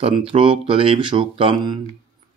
तंत्रोक्तदेवी सूक्तम्।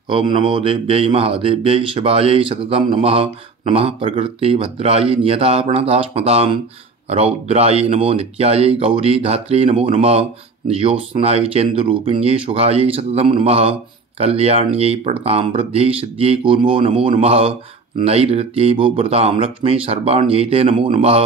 ओं नमो देव्यै महादेव्यै शिवायै सततं नमः। नमः प्रकृतिभद्रायै नियता प्रणतास्मतां। रौद्रायै नमो नित्यायै गौरी धात्र्यै नमो नमः। ज्योत्स्नायै चेन्दुरूपिण्यै सुखायै सततं नमः। कल्याण्यै प्रणतां वृद्धियै सिद्ध्यै कूर्मो नमो नमः। नैऋत्यै भूभृतां लक्ष्मी सर्वाण्यै ते नमो नमः।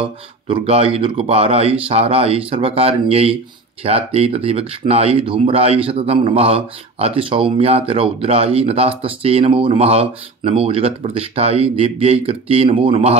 दुर्गायै दुर्गपारायै सारायै सर्वकारिण्यै ख्यात्यै तथैव कृष्णायै धूम्रायै सततं नमः। अतिसौम्यातिरौद्रायै नतास्तस्यै नमो नमः। नमो जगत्प्रतिष्ठायै देव्यै कृत्यै नमो नमः।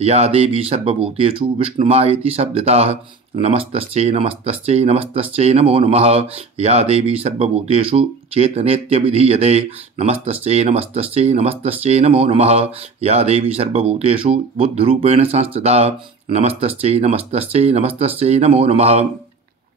या देवी सर्वभूतेषु विष्णुमायेति शब्दतः नमस्तस्यै नमस्तस्यै नमस्तस्यै नमो नमः। या देवी सर्वभूतेषु चेतनेत्यभिधीयते नमस्तस्यै नमस्तस्यै नमस्तस्यै नमो नमः। या देवी सर्वभूतेषु बुद्धिरूपेण संस्थिता नमस्तस्यै नमस्तस्यै नमस्तस्यै नमो नमः।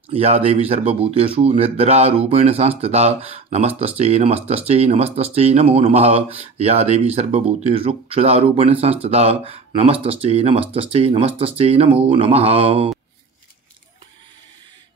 या देवी सर्वभूतेषु निद्रारूपेण संस्थिता नमस्तस्यै नमस्तस्यै नमस्तस्यै नमो नमः। या देवी सर्वभूतेषु क्षुधारूपेण संस्थिता नमस्तस्यै नमस्तस्यै नमस्तस्यै नमो नमः।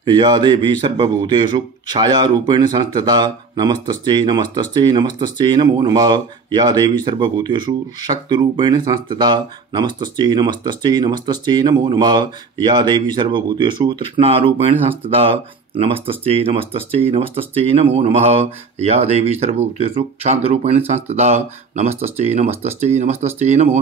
या देवी सर्वभूतेषु छायारूपेण संस्थिता नमस्तस्यै नमस्तस्यै नमस्तस्यै नमो नमः। या देवी सर्वभूतेषु शक्तिरूपेण संस्थिता नमस्तस्यै नमस्तस्यै नमस्तस्यै नमो नमः। या देवी सर्वभूतेषु तृष्णारूपेण संस्थिता नमस्तस्यै नमस्तस्यै नमस्तस्यै नमो नमः। या देवी सर्वभूतेषु क्षान्तरूपेण संस्थिता नमस्तस्यै नमस्तस्यै नमस्तस्यै नमो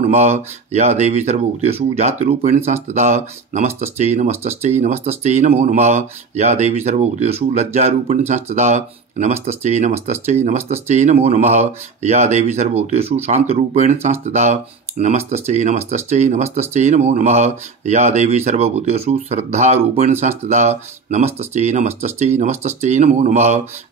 नमः। या देवी सर्वभूतेषु जातरूपेण संस्थिता नमस्तस्यै नमस्तस्यै नमस्तस्यै नमो नमः। या देवी सर्वभूतेषु लज्जारूपेण संस्थिता नमस्तस्यै नमस्तस्यै नमस्तस्यै नमो नमः। या देवी सर्वभूतेषु शान्तरूपेण संस्थिता नमस्तस्यै नमस्तस्यै नमस्तस्यै नमो नमः। या देवी सर्वभूतेषु श्रद्धारूपेण संस्थिता नमस्तस्यै नमस्तस्यै नमस्तस्यै नमो नमः।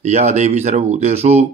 या देवी सर्वभूतेषु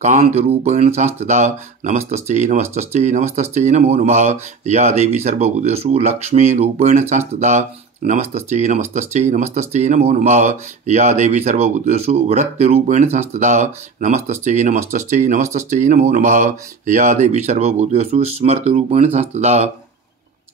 कान्तिरूपेण संस्थिता नमस्तस्यै नमस्तस्यै नमस्तस्यै नमो नमः। या देवी सर्वभूतेषु लक्ष्मीरूपेण संस्थिता नमस्तस्यै नमस्तस्यै नमस्तस्यै नमो नमः। या देवी सर्वभूतेषु वृत्तिरूपेण संस्थिता नमस्तस्यै नमस्तस्यै नमस्तस्यै नमो नमः। या देवी सर्वभूतेषु स्मृतिरूपेण संस्थिता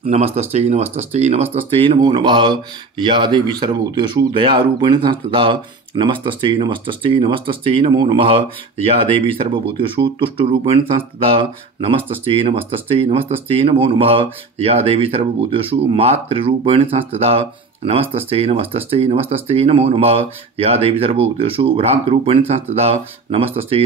नमस्तस्यै नमस्तस्यै नमस्तस्यै नमो नमः। या देवी सर्वभूतेषु दयारूपेण संस्थिता नमस्तस्यै नमस्तस्यै नमस्तस्यै नमो नमः। या देवी सर्वभूतेषु तुष्टरूपेण संस्थिता नमस्तस्यै नमस्तस्यै नमस्तस्यै नमो नमः। या देवी सर्वभूतेषु मातृरूपेण संस्थिता नमस्तस्यै नमस्तस्यै नमस्तस्यै नमो नमः। या देवी सर्वभूतेषु भ्रान्तरूपेण संस्थिता नमस्तस्यै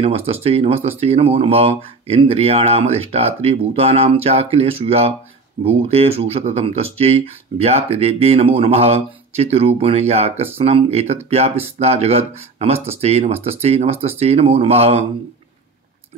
नमस्तस्यै नमस्तस्यै नमो नमः। इन्द्रियाणामधिष्ठात्री भूतानां चाखिलेषु या भूतेषु सततं तस्यै व्याप्तदेव्यै नमो नमः। चित्रूपेण या कृष्णम् एतत् व्यापिस्ता जगत् नमस्तस्यै नमस्तस्यै नमस्तस्यै नमो नमः।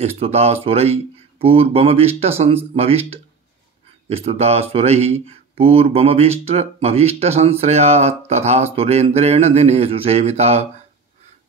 स्तुतासुरैः पूर्वमभीष्टसंश्रया तथा सुरेन्द्रेण दिनेषु सेविता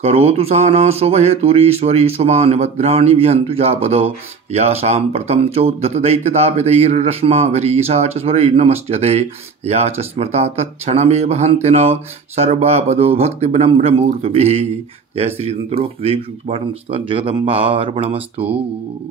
करोतु सा न शुभहेतुरीश्वरी शुभान्भद्राणि विहन्तु जापद। यासां प्रथम चोद्धतदैत्यतापितैर्रश्माभिरीशा च स्वरैर्नमस्यते। या च स्मृता तत्क्षणमेव हन्ति न सर्वापदो भक्तिविनम्रमूर्तिभिः। जय श्री तंत्रोक्त देवी सूक्तपाठं जगदम्बार्पणमस्तु।